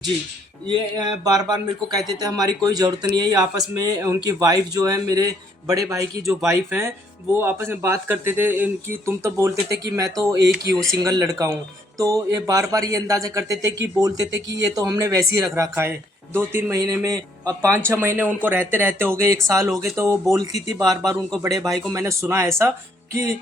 जी, ये बार बार मेरे को कहते थे हमारी कोई ज़रूरत नहीं है। ये आपस में उनकी वाइफ जो है, मेरे बड़े भाई की जो वाइफ हैं, वो आपस में बात करते थे इनकी। तुम तो बोलते थे कि मैं तो एक ही हूँ, सिंगल लड़का हूँ। तो ये बार बार ये अंदाज़ा करते थे कि बोलते थे कि ये तो हमने वैसे ही रख रखा है। 2-3 महीने में अब 5-6 महीने उनको रहते रहते हो गए, 1 साल हो गए। तो वो बोलती थी बार बार, उनको बड़े भाई को मैंने सुना ऐसा कि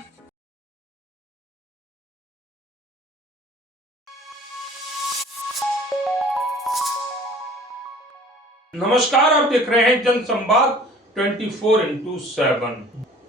नमस्कार, आप देख रहे हैं जनसंवाद 24x7।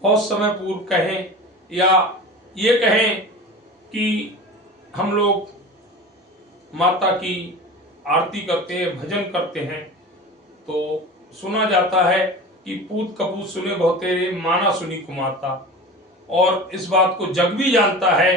बहुत समय पूर्व कहें या ये कहें कि हम लोग माता की आरती करते हैं, भजन करते हैं, तो सुना जाता है कि पूत कपूत सुने बहुतेरे, माना सुनी कुमाता। और इस बात को जग भी जानता है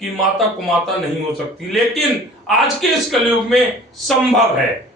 कि माता कुमाता नहीं हो सकती, लेकिन आज के इस कलयुग में संभव है।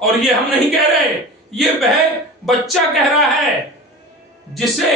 और ये हम नहीं कह रहे, ये वह बच्चा कह रहा है जिसे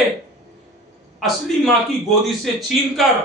असली मां की गोदी से छीनकर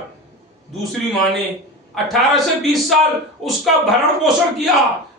दूसरी मां ने 18 से 20 साल उसका भरण पोषण किया।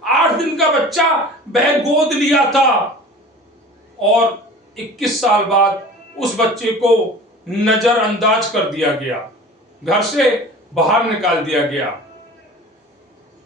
8 दिन का बच्चा वह गोद लिया था और 21 साल बाद उस बच्चे को नजरअंदाज कर दिया गया, घर से बाहर निकाल दिया गया।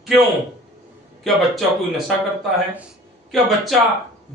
क्यों? क्या बच्चा कोई नशा करता है? क्या बच्चा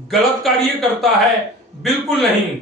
गलत कार्य करता है? बिल्कुल नहीं।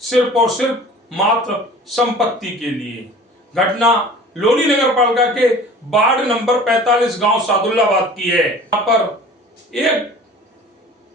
सिर्फ और सिर्फ मात्र संपत्ति के लिए। घटना लोनी नगर पालिका के वार्ड नंबर 45 गांव सादुल्लाबाद की है। यहां पर एक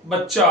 बच्चा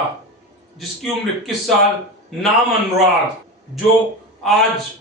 जिसकी उम्र 21 साल, नाम अनुराग, जो आज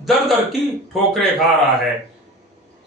दर दर की ठोकरें खा रहा है,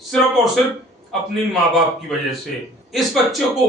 सिर्फ और सिर्फ अपनी माँ बाप की वजह से। इस बच्चे को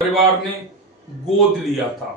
परिवार ने गोद लिया था।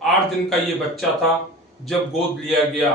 8 दिन का ये बच्चा था जब गोद लिया गया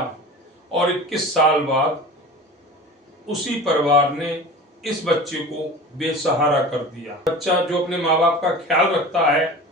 और 21 साल बाद उसी परिवार ने इस बच्चे को बेसहारा कर दिया। बच्चा जो अपने माँ बाप का ख्याल रखता है,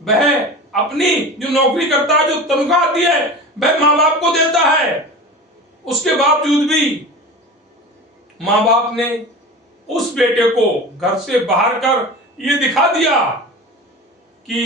वह अपनी जो नौकरी करता है, जो तनख्वाह आती है, वह माँ बाप को देता है। उसके बावजूद भी माँ बाप ने उस बेटे को घर से बाहर कर ये दिखा दिया कि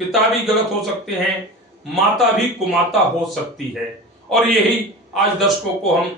पिता भी गलत हो सकते हैं, माता भी कुमाता हो सकती है। और यही आज दर्शकों को हम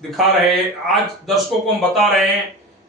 दिखा रहे हैं, आज दर्शकों को हम बता रहे हैं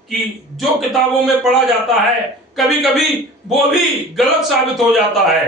कि जो किताबों में पढ़ा जाता है, कभी कभी वो भी गलत साबित हो जाता है।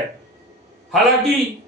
हालांकि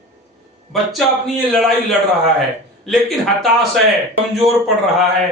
बच्चा अपनी ये लड़ाई लड़ रहा है, लेकिन हताश है, कमजोर पड़ रहा है,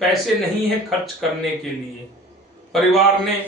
पैसे नहीं है खर्च करने के लिए। परिवार ने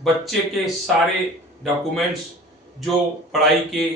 बच्चे के सारे डॉक्यूमेंट्स, जो पढ़ाई के,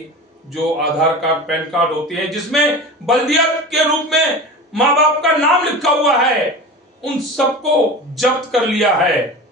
जो आधार कार्ड, पैन कार्ड होते हैं, जिसमें बल्दियत के रूप में माँ बाप का नाम लिखा हुआ है, उन सबको जब्त कर लिया है।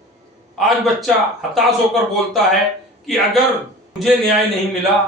आज बच्चा हताश होकर बोलता है कि अगर मुझे न्याय नहीं मिला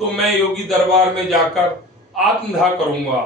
तो मैं योगी दरबार में जाकर आत्मदाह करूंगा।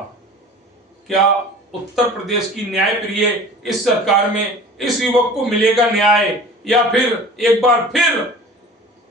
क्या उत्तर प्रदेश की न्याय प्रिय इस सरकार में इस युवक को मिलेगा न्याय, या फिर एक बार फिर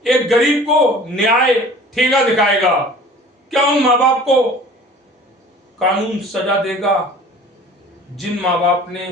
एक गरीब को न्याय ठेगा दिखाएगा? क्या उन माँ बाप को कानून सजा देगा जिन माँ बाप ने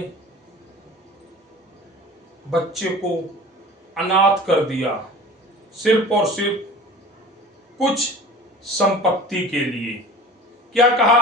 बच्चे को अनाथ कर दिया, सिर्फ और सिर्फ कुछ संपत्ति के लिए? क्या कहा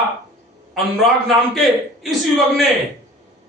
अनुराग नाम के इस युवक ने?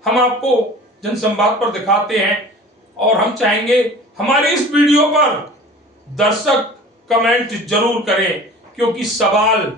हम आपको जनसंवाद पर दिखाते हैं और हम चाहेंगे हमारे इस वीडियो पर दर्शक कमेंट जरूर करें, क्योंकि सवाल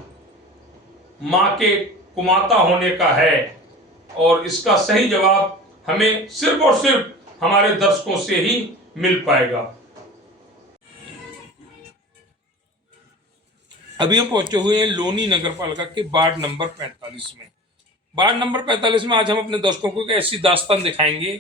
मां के कुमाता होने का है और इसका सही जवाब हमें सिर्फ और सिर्फ हमारे दर्शकों से ही मिल पाएगा। अभी हम पहुंचे हुए हैं लोनी नगर पालिका के वार्ड नंबर 45 में। वार्ड नंबर 45 में आज हम अपने दर्शकों को एक ऐसी दास्तान दिखाएंगे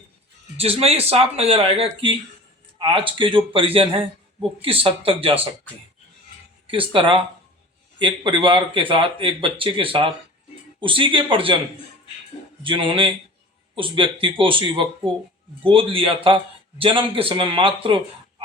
जिसमें ये साफ नजर आएगा कि आज के जो परिजन हैं वो किस हद तक जा सकते हैं, किस तरह एक परिवार के साथ, एक बच्चे के साथ, उसी के परिजन जिन्होंने उस व्यक्ति को, उस युवक को गोद लिया था। जन्म के समय मात्र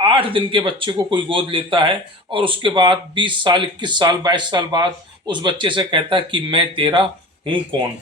8 दिन के बच्चे को कोई गोद लेता है और उसके बाद 20 साल, 21 साल, 22 साल बाद उस बच्चे से कहता है कि मैं तेरा हूँ कौन।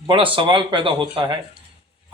बड़ा सवाल पैदा होता है।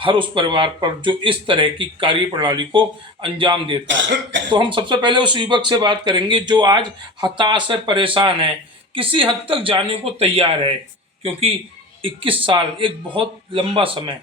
हर उस परिवार पर जो इस तरह की कार्य प्रणाली को अंजाम देता है। तो हम सबसे पहले उस युवक से बात करेंगे जो आज हताश है, परेशान है, किसी हद तक जाने को तैयार है, क्योंकि 21 साल एक बहुत लंबा समय,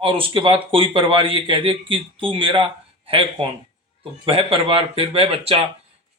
और उसके बाद कोई परिवार ये कह दे कि तू मेरा है कौन, तो वह परिवार, फिर वह बच्चा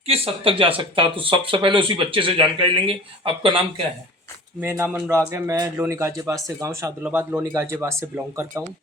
किस हद तक जा सकता है। तो सबसे पहले उसी बच्चे से जानकारी लेंगे। आपका नाम क्या है? मेरा नाम अनुराग है। मैं लोनी गाजियाबाद से, गांव शादुलाबाद, लोनी गाजियाबाद से बिलोंग करता हूँ।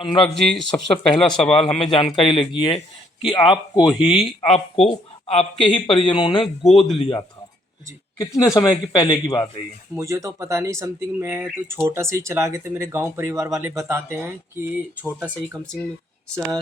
अनुराग जी, सबसे पहला सवाल हमें जानकारी लगी है कि आपको आपके ही परिजनों ने गोद लिया था। जी, कितने समय की पहले की बात है ये? मुझे तो पता नहीं, समथिंग मैं तो छोटा से ही चला गए थे। मेरे गांव परिवार वाले बताते हैं कि छोटा से ही कम से कम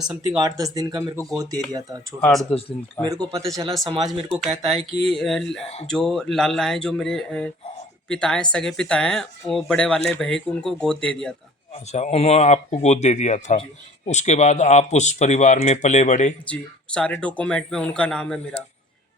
समथिंग 8-10 दिन का मेरे को गोद दे दिया था, छोटा सा। 8-10 दिन का? मेरे को पता चला, समाज मेरे को कहता है कि जो लाला हैं, जो मेरे पिता हैं, सगे पिता हैं, वो बड़े वाले भाई को उनको गोद दे दिया था। अच्छा, उन्होंने आपको गोद दे दिया था। जी उसके बाद आप उस परिवार में पले बड़े? जी, सारे डॉक्यूमेंट में उनका नाम है मेरा।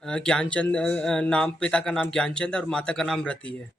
ज्ञानचंद नाम, पिता का नाम ज्ञानचंद है और माता का नाम रति है।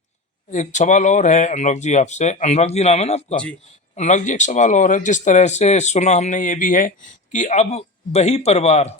एक सवाल और है अनुराग जी आपसे। अनुराग जी नाम है ना आपका? जी अनुराग जी, एक सवाल और है। जिस तरह से सुना हमने ये भी है कि अब वही परिवार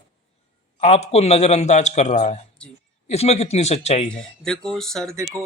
आपको नज़रअंदाज कर रहा है, जी। इसमें कितनी सच्चाई है? देखो सर, देखो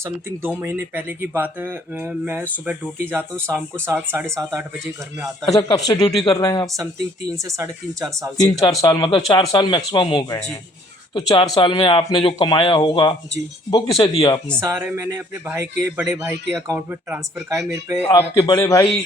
समथिंग 2 महीने पहले की बात है। मैं सुबह ड्यूटी जाता हूँ, शाम को 7, साढ़े 7, 8 बजे घर में आता अच्छा, है। कब से ड्यूटी कर रहे हैं आप? समथिंग 3 से साढ़े 3-4 साल से 3-4 साल, मतलब 4 साल मैक्सिमम हो गए जी हैं। तो 4 साल में आपने जो कमाया होगा जी, वो किसे दिया आपने? सारे मैंने अपने भाई के, बड़े भाई के अकाउंट में ट्रांसफर कराए। मेरे पे आपके बड़े भाई,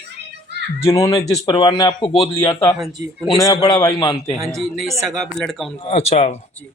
जिन्होंने, जिस परिवार ने आपको गोद लिया था, हाँ जी, उनके उन्हें आप सगा, बड़ा भाई मानते हाँ हैं? जी, नहीं, सगा लड़का उनका। अच्छा, जी,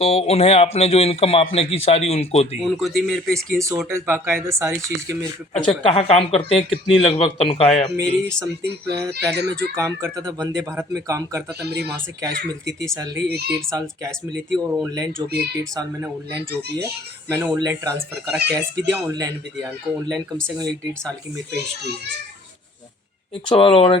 तो उन्हें आपने जो इनकम आपने की सारी उनको दी? उनको दी। मेरे पे स्क्रीनशॉट है बाकायदा, सारी चीज़ के मेरे पे अच्छा, प्रूफ है। कहाँ काम करते हैं? कितनी लगभग तनख्वाह है आपकी? मेरी समथिंग पहले मैं जो काम करता था, वंदे भारत में काम करता था। मेरी वहाँ से कैश मिलती थी, सैलरी 1-1.5 साल कैश मिली थी। और ऑनलाइन जो भी 1-1.5 साल मैंने ऑनलाइन जो भी है, मैंने ऑनलाइन ट्रांसफ़र करा। कैश भी दिया, ऑनलाइन भी दिया उनको। ऑनलाइन कम से कम 1-1.5 साल की मेरे पे हिस्ट्री है। एक सवाल और है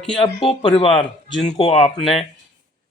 कि अब वो परिवार जिनको आपने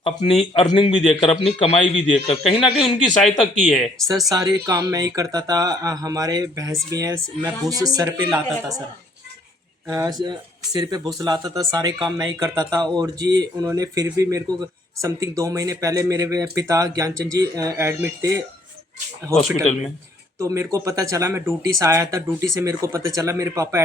अपनी अर्निंग भी देकर, अपनी कमाई भी देकर कहीं ना कहीं उनकी सहायता की है। सर सारे काम मैं ही करता था। हमारे भैंस भी हैं, मैं भूस सर पे लाता था सर। सिर पे भूस लाता था, सारे काम मैं ही करता था। और जी, उन्होंने फिर भी मेरे को समथिंग 2 महीने पहले, मेरे पिता ज्ञानचंद जी एडमिट थे हॉस्पिटल हॉस्पिटल में। में? तो मेरे को पता चला, मैं ड्यूटी से आया था, ड्यूटी से मेरे को पता चला मेरे पापा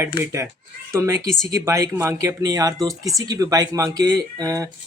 एडमिट है। तो मैं किसी की बाइक मांग के, अपने यार दोस्त किसी की भी बाइक मांग के,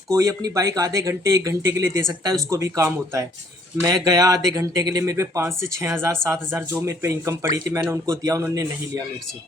कोई अपनी बाइक आधे घंटे 1 घंटे के लिए दे सकता है, उसको भी काम होता है। मैं गया आधे घंटे के लिए, मेरे पे 5 से 6 हज़ार 7 हज़ार जो मेरे पे इनकम पड़ी थी, मैंने उनको दिया। उन्होंने नहीं लिया मेरे से।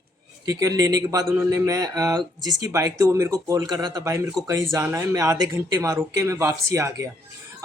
ठीक है, लेने के बाद उन्होंने, मैं जिसकी बाइक थी वो मेरे को कॉल कर रहा था, भाई मेरे को कहीं जाना है। मैं आधे घंटे वहाँ रुक के मैं वापसी आ गया।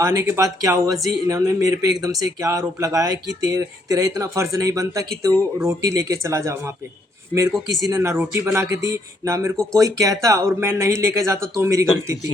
आने के बाद क्या हुआ जी, इन्होंने मेरे पे एकदम से क्या आरोप लगाया कि तेरा इतना फ़र्ज़ नहीं बनता कि तू रोटी लेके चला जा वहाँ पे। मेरे को किसी ने ना रोटी बना के दी, ना मेरे को कोई कहता, और मैं नहीं लेके जाता तो मेरी गलती थी।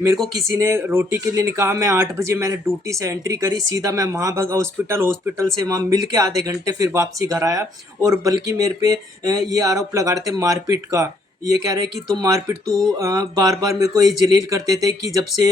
मेरे को किसी ने रोटी के लिए कहा। मैं 8 बजे मैंने ड्यूटी से एंट्री करी, सीधा मैं वहाँ भगा हॉस्पिटल। हॉस्पिटल से वहाँ मिल के आधे घंटे फिर वापसी घर आया। और बल्कि मेरे पे ये आरोप लगा रहे थे मारपीट का। ये कह रहे कि तुम मारपीट, तू बार बार मेरे को ये जलील करते थे कि जब से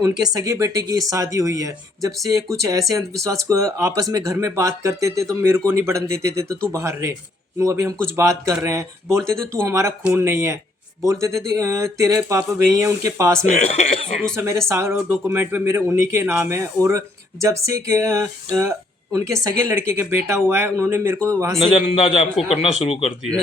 उनके सगे बेटे की शादी हुई है, जब से कुछ ऐसे अंधविश्वास को आपस में घर में बात करते थे, तो मेरे को नहीं बढ़न देते थे। तो तू बाहर रहे, नू अभी हम कुछ बात कर रहे हैं। बोलते थे तू हमारा खून नहीं है। बोलते थे तेरे पापा वही हैं, उनके पास में। शुरू से मेरे सारे डॉक्यूमेंट पे मेरे उन्हीं के नाम है। और जब से कि उनके सगे लड़के के बेटा हुआ है, उन्होंने मेरे को वहाँ से नजरअंदाज आपको करना शुरू कर दिया है।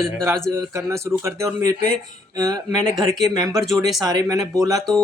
नजरअंदाज करना शुरू कर दिया। और मेरे पे मैंने घर के मेंबर जोड़े सारे, मैंने बोला तो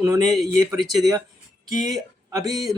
उन्होंने ये परिचय दिया कि अभी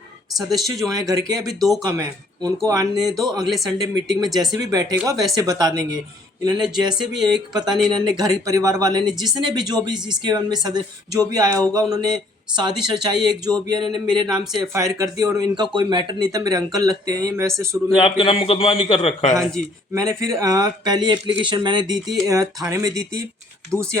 सदस्य जो हैं घर के, अभी 2 कम हैं, उनको आने दो, अगले संडे मीटिंग में जैसे भी बैठेगा वैसे बता देंगे। इन्होंने जैसे भी, एक पता नहीं, इन्होंने घर परिवार वाले ने, जिसने भी, जो भी जिसके मन में जो भी आया होगा, उन्होंने साजिश रचाई। एक जो भी है, इन्होंने मेरे नाम से FIR कर दी। और इनका कोई मैटर नहीं था, मेरे अंकल लगते हैं ये। मैं से शुरू में आपके नाम मुकदमा भी कर रखा है? हाँ जी। मैंने फिर पहली एप्लीकेशन मैंने दी थी, थाने में दी थी। दूसरी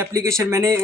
एप्लीकेशन मैंने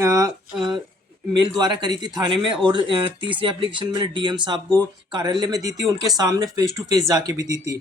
मेल द्वारा करी थी थाने में। और तीसरी एप्लीकेशन मैंने DM साहब को कार्यालय में दी थी, उनके सामने फेस टू फेस जाके भी दी थी।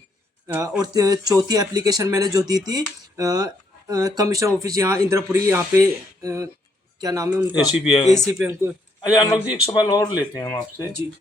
और चौथी एप्लीकेशन मैंने जो दी थी, कमिश्नर ऑफिस यहाँ इंद्रपुरी, यहाँ पे क्या नाम है उनका, ACP उनको। अच्छा अनुराग जी, एक सवाल और लेते हैं हम आपसे। जी,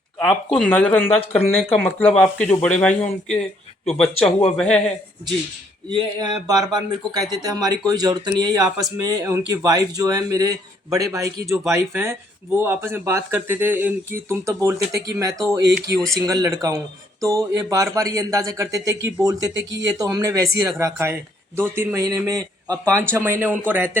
आपको नजरअंदाज करने का मतलब आपके जो बड़े भाई हैं उनके जो बच्चा हुआ वह है? जी, ये बार बार मेरे को कहते थे हमारी कोई ज़रूरत नहीं है। ये आपस में उनकी वाइफ जो है, मेरे बड़े भाई की जो वाइफ हैं, वो आपस में बात करते थे। इनकी तुम तो बोलते थे कि मैं तो एक ही हूँ, सिंगल लड़का हूँ। तो ये बार बार ये अंदाज़ा करते थे कि बोलते थे कि ये तो हमने वैसे ही रख रखा है 2-3 महीने में। अब 5-6 महीने उनको रहते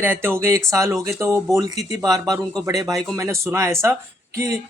रहते हो गए, 1 साल हो गए। तो वो बोलती थी बार बार, उनको बड़े भाई को मैंने सुना ऐसा कि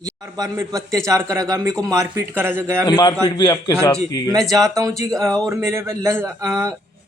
ये बार बार मेरे पर अत्याचार करा गया, मेरे को मारपीट करा गया, मेरे को मारपीट भी आपके हाँ साथ जी। की गई? मैं जाता हूँ जी, और मेरे पे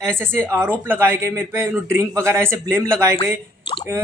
ऐसे ऐसे आरोप लगाए गए मेरे पे, ड्रिंक वगैरह ऐसे ब्लेम लगाए गए।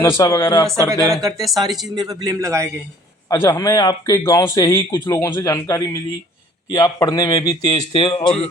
नशा वगैरह आप नशा करते वगैरह हैं? करते, सारी चीज़ मेरे पे ब्लेम लगाए गए। अच्छा, हमें आपके गांव से ही कुछ लोगों से जानकारी मिली कि आप पढ़ने में भी तेज थे और जी,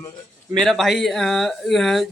मेरा भाई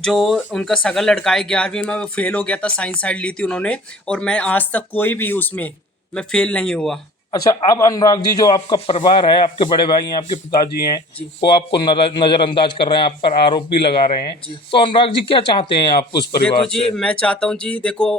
जो उनका सगा लड़का है, 11वीं में वो फेल हो गया था, साइंस साइड ली थी उन्होंने। और मैं आज तक कोई भी उसमें मैं फेल नहीं हुआ। अच्छा, अब अनुराग जी, जो आपका परिवार है, आपके बड़े भाई हैं, आपके पिताजी हैं, जी वो आपको नजरअंदाज कर रहे हैं, आप पर आरोप भी लगा रहे हैं। जी। तो अनुराग जी, क्या चाहते हैं आप उस देखो परिवार जी, से? मैं चाहता हूँ जी, देखो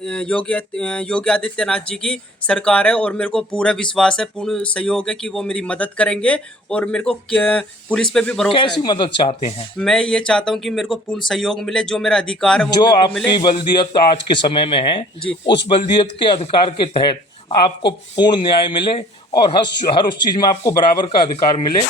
योगी आदित्यनाथ जी की सरकार है, और मेरे को पूरा विश्वास है, पूर्ण सहयोग है कि वो मेरी मदद करेंगे। और मेरे को पुलिस पे भी भरोसा कैसी है। मदद चाहते हैं? मैं ये चाहता हूँ कि मेरे को पूर्ण सहयोग मिले, जो मेरा अधिकार है वो जो मेरे को आपकी मिले। बल्दियत आज के समय में है, जी उस बल्दियत के अधिकार के तहत आपको पूर्ण न्याय मिले और हर उस चीज में आपको बराबर का अधिकार मिले।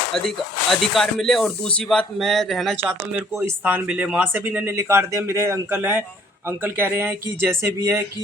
अधिकार मिले। और दूसरी बात, मैं रहना चाहता हूँ, मेरे को स्थान मिले। वहाँ से भी मैंने लिखा दिया, मेरे अंकल हैं, अंकल कह रहे हैं कि जैसे भी है कि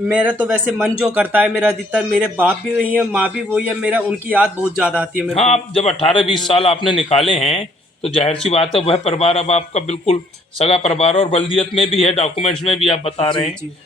मेरा तो वैसे मन जो करता है, मेरा अधिकतर, मेरे बाप भी वही है, माँ भी वही है, मेरा उनकी याद बहुत ज़्यादा आती है मेरे हाँ, को। आप जब 18-20 साल आपने निकाले हैं, तो जाहिर सी बात है, वह परिवार अब आपका बिल्कुल सगा परिवार और बल्दियत में भी है, डॉक्यूमेंट्स में भी आप बता रहे जी हैं। जी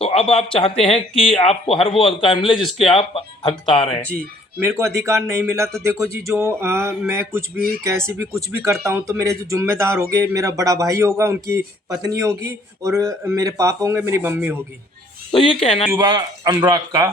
तो अब आप चाहते हैं कि आपको हर वो अधिकार मिले जिसके आप हकदार हैं। जी। मेरे को अधिकार नहीं मिला तो देखो जी, जो मैं कुछ भी कैसे भी कुछ भी करता हूँ, तो मेरे जो जिम्मेदार होंगे, मेरा बड़ा भाई होगा, उनकी पत्नी होगी, और मेरे पापा होंगे, मेरी मम्मी होगी। तो ये कहना युवा अनुराग का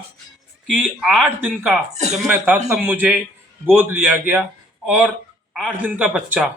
कि 8 दिन का जब मैं था तब मुझे गोद लिया गया, और 8 दिन का बच्चा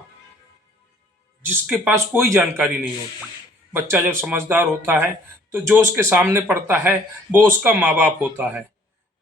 जिसके पास कोई जानकारी नहीं होती, बच्चा जब समझदार होता है तो जो उसके सामने पड़ता है वो उसका माँ बाप होता है।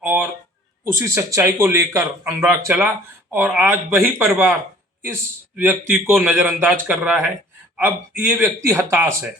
और उसी सच्चाई को लेकर अनुराग चला, और आज वही परिवार इस व्यक्ति को नज़रअंदाज कर रहा है। अब ये व्यक्ति हताश है।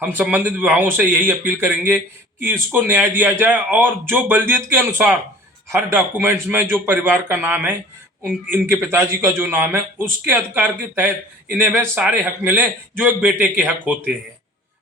हम संबंधित विभागों से यही अपील करेंगे कि इसको न्याय दिया जाए, और जो बल्दियत के अनुसार हर डॉक्यूमेंट्स में जो परिवार का नाम है, इनके पिताजी का जो नाम है, उसके अधिकार के तहत इन्हें वह सारे हक मिले जो एक बेटे के हक होते हैं।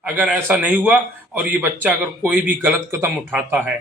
अगर ऐसा नहीं हुआ और ये बच्चा अगर कोई भी गलत कदम उठाता है,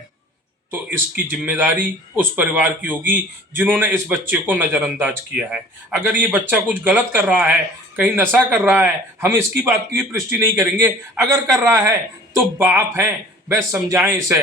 तो इसकी जिम्मेदारी उस परिवार की होगी जिन्होंने इस बच्चे को नज़रअंदाज किया है। अगर ये बच्चा कुछ गलत कर रहा है, कहीं नशा कर रहा है, हम इसकी बात की भी पुष्टि नहीं करेंगे। अगर कर रहा है तो बाप हैं, वह समझाएं इसे,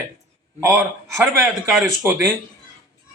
और हर वह अधिकार इसको दें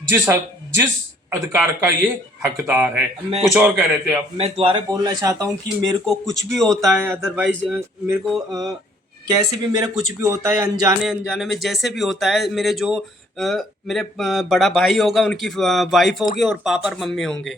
जिस अधिकार का ये हकदार है। कुछ और कह रहे थे आप? मैं दोबारा बोलना चाहता हूँ कि मेरे को कुछ भी होता है, अदरवाइज मेरे को कैसे भी मेरा कुछ भी होता है, अनजाने अनजाने में जैसे भी होता है, मेरे जो मेरे बड़ा भाई होगा, उनकी वाइफ होगी, और पापा और मम्मी होंगे।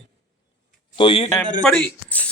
तो ये बड़ी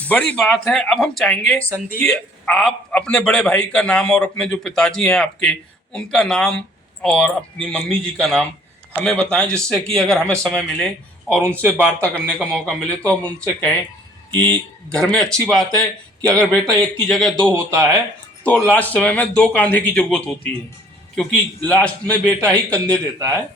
बड़ी बात है। अब हम चाहेंगे संदीप, कि आप अपने बड़े भाई का नाम और अपने जो पिताजी हैं आपके, उनका नाम और अपनी मम्मी जी का नाम हमें बताएं, जिससे कि अगर हमें समय मिले और उनसे वार्ता करने का मौका मिले तो हम उनसे कहें कि घर में अच्छी बात है कि अगर बेटा एक की जगह दो होता है तो लास्ट समय में 2 कंधे की ज़रूरत होती है, क्योंकि लास्ट में बेटा ही कंधे देता है।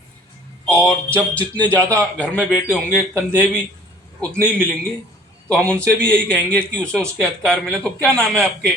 और जब जितने ज़्यादा घर में बेटे होंगे, कंधे भी उतने ही मिलेंगे। तो हम उनसे भी यही कहेंगे कि उसे उसके अधिकार मिले। तो क्या नाम है आपके?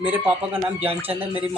मेरे पापा का नाम ज्ञानचंद है, मेरे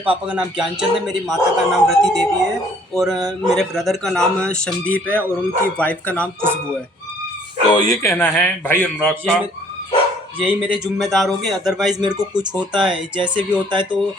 पापा का नाम ज्ञानचंद है, मेरी माता का नाम रति देवी है, और मेरे ब्रदर का नाम संदीप है, और उनकी वाइफ का नाम खुशबू है। तो ये कहना है भाई अनुराग का। यही मेरे जिम्मेदार होंगे। अदरवाइज मेरे को कुछ होता है, जैसे भी होता है, तो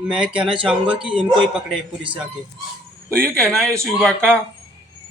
मैं कहना चाहूँगा कि इनको ही पकड़े पुलिस आके। तो ये कहना है इस युवा का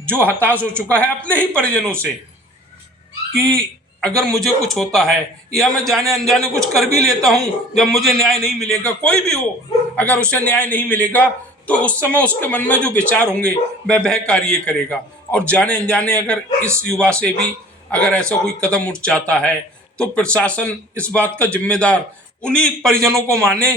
जो हताश हो चुका है अपने ही परिजनों से कि अगर मुझे कुछ होता है या मैं जाने अनजाने कुछ कर भी लेता हूँ, जब मुझे न्याय नहीं मिलेगा, कोई भी हो, अगर उसे न्याय नहीं मिलेगा तो उस समय उसके मन में जो विचार होंगे वह कार्य करेगा। और जाने अनजाने अगर इस युवा से भी अगर ऐसा कोई कदम उठ जाता है तो प्रशासन इस बात का जिम्मेदार उन्हीं परिजनों को माने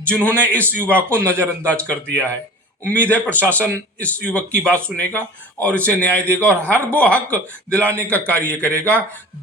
जिन्होंने इस युवा को नज़रअंदाज कर दिया है। उम्मीद है प्रशासन इस युवक की बात सुनेगा और इसे न्याय देगा और हर वो हक दिलाने का कार्य करेगा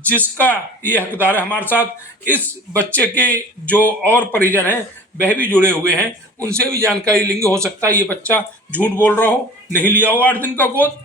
जिसका ये हकदार है। हमारे साथ इस बच्चे के जो और परिजन हैं वह भी जुड़े हुए हैं, उनसे भी जानकारी लेंगे। हो सकता है ये बच्चा झूठ बोल रहा हो, नहीं लिया हो 8 दिन का गोद,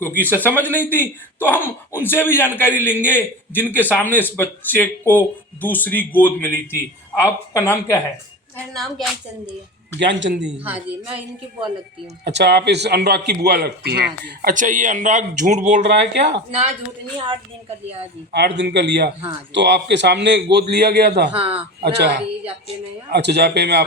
क्योंकि इसे समझ नहीं थी। तो हम उनसे भी जानकारी लेंगे जिनके सामने इस बच्चे को दूसरी गोद मिली थी। आपका नाम क्या है? मेरा नाम ज्ञानचंदी है। ज्ञानचंदी। हाँ जी, मैं इनकी बुआ लगती हूँ। अच्छा, आप इस अनुराग की बुआ लगती हैं। हाँ जी। अच्छा, ये अनुराग झूठ बोल रहा है क्या? ना झूठ नहीं, 8 दिन का लिया जी। 8 दिन का लिया। हाँ जी। तो आपके सामने गोद लिया गया था? हाँ। अच्छा। मैं आ रही जाते में यहाँ। अच्छा, जापे में आप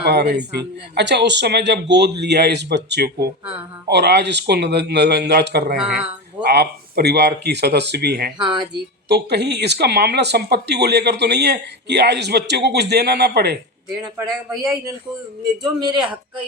हाँ, आ रही मेरे थी। सामने लिया। अच्छा, उस समय जब गोद लिया इस बच्चे को हाँ। और आज इसको नजरअंदाज कर रहे हैं, हाँ, आप परिवार की सदस्य भी हैं, हाँ जी। तो कहीं इसका मामला संपत्ति को लेकर तो नहीं है कि आज इस बच्चे को कुछ देना ना पड़े? देना पड़ेगा भैया इनको, जो मेरे हक का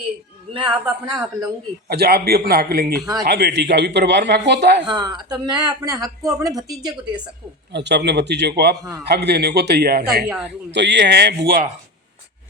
मैं अब अपना हक लूंगी। अच्छा, आप भी अपना हक लेंगी? हाँ हाँ, बेटी का भी परिवार में हक होता है। हाँ, तो मैं अपने हक को अपने भतीजे को दे सकूं। अच्छा, अपने भतीजे को आप हाँ। हक देने को तैयार हैं। तैयार हूँ मैं। तो ये हैं बुआ,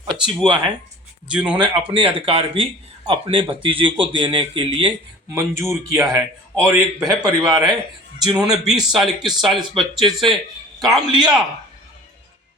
अच्छी बुआ हैं जिन्होंने अपने अधिकार भी अपने भतीजे को देने के लिए मंजूर किया है। और एक वह परिवार है जिन्होंने 20 साल 21 साल इस बच्चे से काम लिया।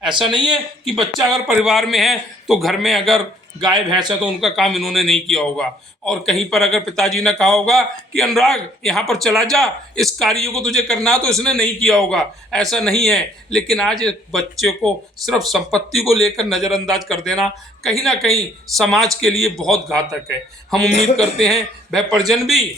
ऐसा नहीं है कि बच्चा अगर परिवार में है तो घर में अगर गाय भैंस है तो उनका काम इन्होंने नहीं किया होगा, और कहीं पर अगर पिताजी ने कहा होगा कि अनुराग यहाँ पर चला जा, इस कार्य को तुझे करना, तो इसने नहीं किया होगा। ऐसा नहीं है। लेकिन आज बच्चे को सिर्फ संपत्ति को लेकर नज़रअंदाज कर देना कहीं ना कहीं समाज के लिए बहुत घातक है। हम उम्मीद करते हैं वह परिजन भी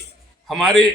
हमारे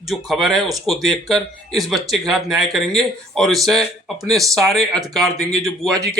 जो खबर है उसको देखकर इस बच्चे के साथ न्याय करेंगे और इसे अपने सारे अधिकार देंगे। जो बुआ जी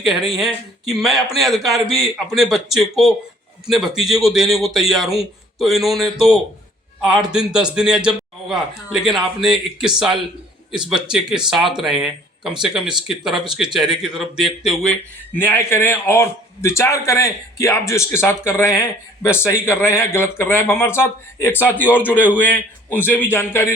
कह रही हैं कि मैं अपने अधिकार भी अपने बच्चे को, अपने भतीजे को देने को तैयार हूं, तो इन्होंने तो 8 दिन 10 दिन या जब होगा, लेकिन आपने 21 साल इस बच्चे के साथ रहे हैं। कम से कम इसकी तरफ, इसके चेहरे की तरफ देखते हुए न्याय करें और विचार करें कि आप जो इसके साथ कर रहे हैं वह सही कर रहे हैं, गलत कर रहे हैं। अब हमारे साथ एक साथी और जुड़े हुए हैं, उनसे भी जानकारी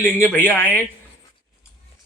लेंगे। भैया आए,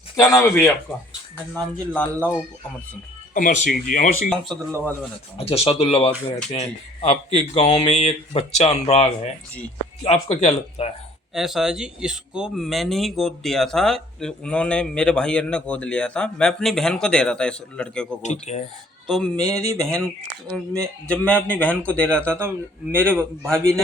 क्या नाम है भैया आपका? मेरा नाम जी लाला अमर सिंह। अमर सिंह जी। अमर सिंह सदुल्लाबाद में रहता हूँ। अच्छा, सदुल्लाबाद में रहते हैं। आपके गांव में एक बच्चा अनुराग है जी। आपका क्या लगता है? ऐसा है जी, इसको मैंने ही गोद दिया था। उन्होंने, मेरे भाई ने गोद लिया था। मैं अपनी बहन को दे रहा था इस लड़के को गोद। ठीक है। तो मेरी बहन में, जब मैं अपनी बहन को दे रहा था तो मेरे भाभी ने,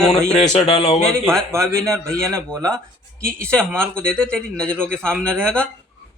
उन्होंने प्रेशर डाला होगा मेरी कि भाभी ने और भैया ने बोला कि इसे हमारे को दे दे, तेरी नज़रों के सामने रहेगा।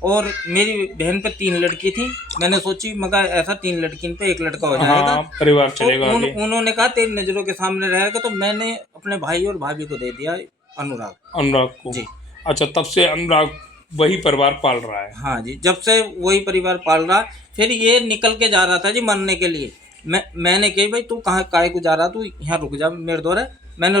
और मेरी बहन पे 3 लड़की थी। मैंने सोची मगर ऐसा 3 लड़की पे 1 लड़का हो जाएगा, हाँ, परिवार तो चलेगा आगे। उन्होंने कहा तेरी नज़रों के सामने रहेगा। तो मैंने अपने भाई और भाभी को दे दिया अनुराग को जी। अच्छा, तब से अनुराग वही परिवार पाल रहा है? हाँ जी, जब से वही परिवार पाल रहा। फिर ये निकल के जा रहा था जी मरने के लिए। मैंने कही भाई तू कहाँ काहे को जा रहा, तू यहाँ रुक जा मेरे दौरे। मैंने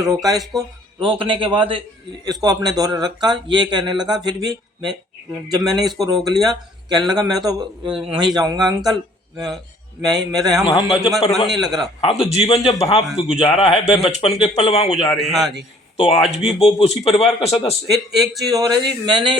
रोका इसको, रोकने के बाद इसको अपने दौरे रखा। ये कहने लगा, फिर भी जब मैंने इसको रोक लिया, कहने लगा मैं तो वहीं जाऊँगा अंकल, मेरे यहाँ मन नहीं लग रहा। हाँ, तो जीवन जब वहाँ गुजारा है, वह बचपन के पल वहाँ गुजारे हैं। हाँ जी। तो आज भी वो उसी परिवार का सदस्य। फिर एक चीज़ और है जी, मैंने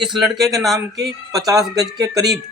इस लड़के के नाम की 50 गज के करीब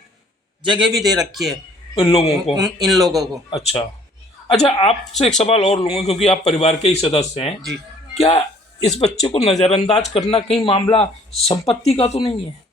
जगह भी दे रखी है इन लोगों को, इन लोगों को। अच्छा, आपसे एक सवाल और लूँगा क्योंकि आप परिवार के ही सदस्य हैं जी। क्या इस बच्चे को नज़रअंदाज करना कहीं मामला संपत्ति का तो नहीं है?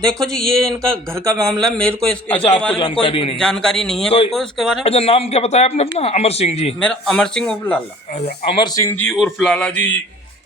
देखो जी, ये इनका घर का मामला, मेरे को इसके बारे में कोई जानकारी नहीं है। मेरे को इसके बारे में। अच्छा, नाम क्या बताया आपने अपना? अमर सिंह जी। मेरा अमर सिंह उर्फ लाला। अच्छा, अमर सिंह जी उर्फ लाला जी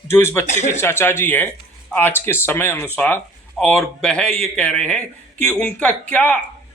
जो इस बच्चे के चाचा जी हैं आज के समय अनुसार, और वह ये कह रहे हैं कि उनका क्या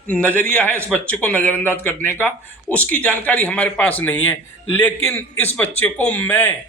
नज़रिया है इस बच्चे को नज़रअंदाज करने का, उसकी जानकारी हमारे पास नहीं है। लेकिन इस बच्चे को मैं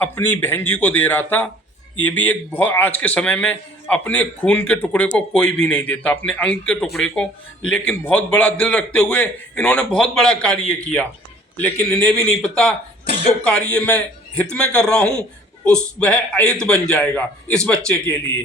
अपनी बहन जी को दे रहा था। ये भी एक बहुत, आज के समय में अपने खून के टुकड़े को कोई भी नहीं देता, अपने अंग के टुकड़े को। लेकिन बहुत बड़ा दिल रखते हुए इन्होंने बहुत बड़ा कार्य किया, लेकिन इन्हें भी नहीं पता कि जो कार्य मैं हित में कर रहा हूँ उस वह अहित बन जाएगा इस बच्चे के लिए।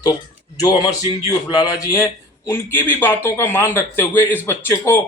तो जो अमर सिंह जी उर्फ लाला जी हैं, उनकी भी बातों का मान रखते हुए इस बच्चे को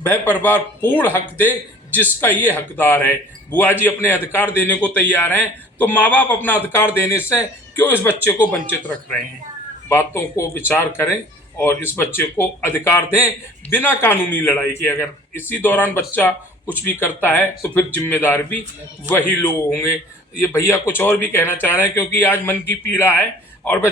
वह परिवार पूर्ण हक दे जिसका ये हकदार है। बुआ जी अपने अधिकार देने को तैयार हैं, तो माँ बाप अपना अधिकार देने से क्यों इस बच्चे को वंचित रख रहे हैं? बातों को विचार करें और इस बच्चे को अधिकार दें बिना कानूनी लड़ाई के। अगर इसी दौरान बच्चा कुछ भी करता है तो फिर जिम्मेदार भी वही लोग होंगे। ये भैया कुछ और भी कहना चाह रहे हैं, क्योंकि आज मन की पीड़ा है और वे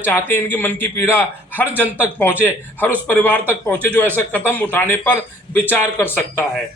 चाहते हैं इनकी मन की पीड़ा हर जन तक पहुंचे, हर उस परिवार तक पहुंचे जो ऐसा कदम उठाने पर विचार कर सकता है।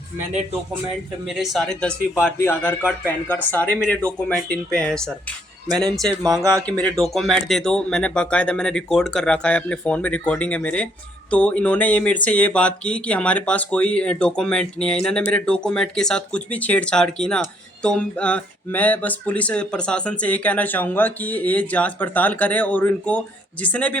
मैंने डॉक्यूमेंट मेरे सारे 10वीं 12वीं आधार कार्ड पैन कार्ड सारे मेरे डॉक्यूमेंट इन पे हैं सर। मैंने इनसे मांगा कि मेरे डॉक्यूमेंट दे दो, मैंने बाकायदा मैंने रिकॉर्ड कर रखा है, अपने फ़ोन में रिकॉर्डिंग है मेरे। तो इन्होंने ये मेरे से ये बात की कि हमारे पास कोई डॉक्यूमेंट नहीं है। इन्होंने मेरे डॉक्यूमेंट के साथ कुछ भी छेड़छाड़ की ना, तो मैं बस पुलिस प्रशासन से ये कहना चाहूँगा कि ये जांच पड़ताल करे और इनको जिसने भी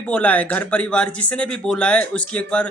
बोला है, घर परिवार जिसने भी बोला है, उसकी एक बार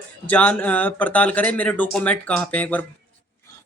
पड़ताल करे मेरे डॉक्यूमेंट कहाँ पे हैं एक बार।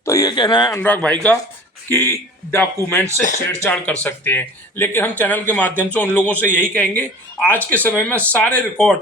तो ये कहना है अनुराग भाई का कि डॉक्यूमेंट से छेड़छाड़ कर सकते हैं, लेकिन हम चैनल के माध्यम से उन लोगों से यही कहेंगे, आज के समय में सारे रिकॉर्ड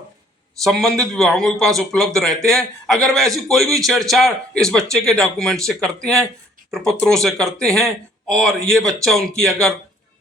संबंधित विभागों के पास उपलब्ध रहते हैं। अगर वह ऐसी कोई भी छेड़छाड़ इस बच्चे के डॉक्यूमेंट से करते हैं, प्रपत्रों से करते हैं, और ये बच्चा उनकी अगर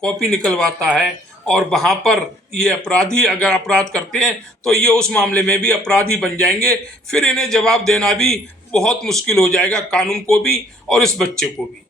कॉपी निकलवाता है और वहाँ पर ये अपराधी अगर अपराध करते हैं तो ये उस मामले में भी अपराधी बन जाएंगे। फिर इन्हें जवाब देना भी बहुत मुश्किल हो जाएगा, कानून को भी और इस बच्चे को भी।